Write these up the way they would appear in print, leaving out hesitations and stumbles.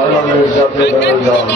বাংলাদেশ জাতীয় দল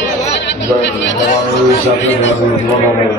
জাতীয় জীবনের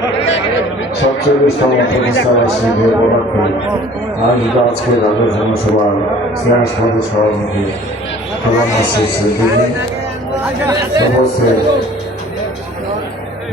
47তম প্রতিষ্ঠাবার্ষিকী উপলক্ষে আয়োজিত আজকের রাজ্য জনসভার স্নেহাসপদ সভাপতি উপস্থিত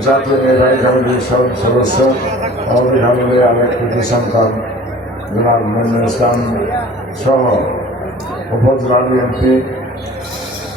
জাতীয় নির্বাহী কমিটির সদস্য অবিধানের আরেক কৃতি সন্তান জনাব মইনুল ইসলাম সহ উপজেলা বিএনপি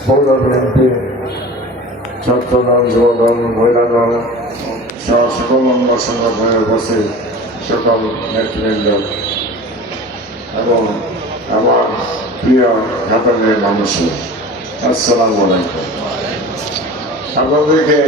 পৌর বিএনপি ছাত্রদল যুবদল মহিলা দল সহ সকল অঙ্গ সংগঠনের উপস্থিত সকল নেতৃবৃন্দ এবং আমার প্রিয় ঘাটালের মানুষ, আসসালামু আলাইকুম। আপনাদেরকে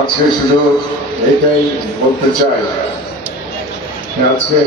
আজকে শুধু এইটাই বলতে চাই, আজকে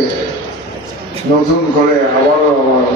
নতুন করে আবারও আমার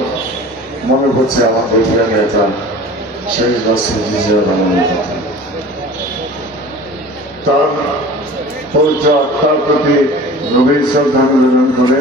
মনে পড়ছে আমাদের প্রিয় নেতা শহীদ রাষ্ট্রপতি জিয়া রহমানের কথা। তার পবিত্র আত্মার প্রতি গভীর শ্রদ্ধা নিবেদন করে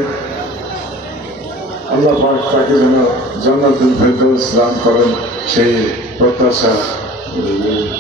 আল্লাহ পাক তাকে যেন জান্নাতুল ফেরদৌস দান করেন সেই প্রত্যাশা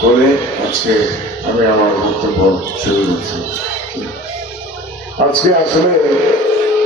করে আজকে আমি আমার বক্তব্য শুরু করছি। আজকে আসলে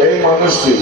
এই মানুষটি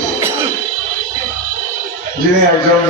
যিনি একজন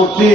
অতি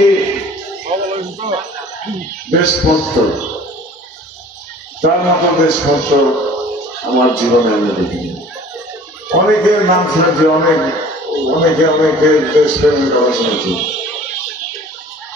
দেশভক্ত, তার মতো দেশভক্ত আমার জীবনে আমি দেখিনি। অনেকের নাম শুনেছি, অনেকের দেশপ্রেমের কথা শুনেছি,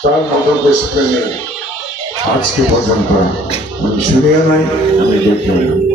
তার মতো দেশপ্রেমী আজকে পর্যন্ত আমি শুনিও নাই, আমি দেখিও নাই।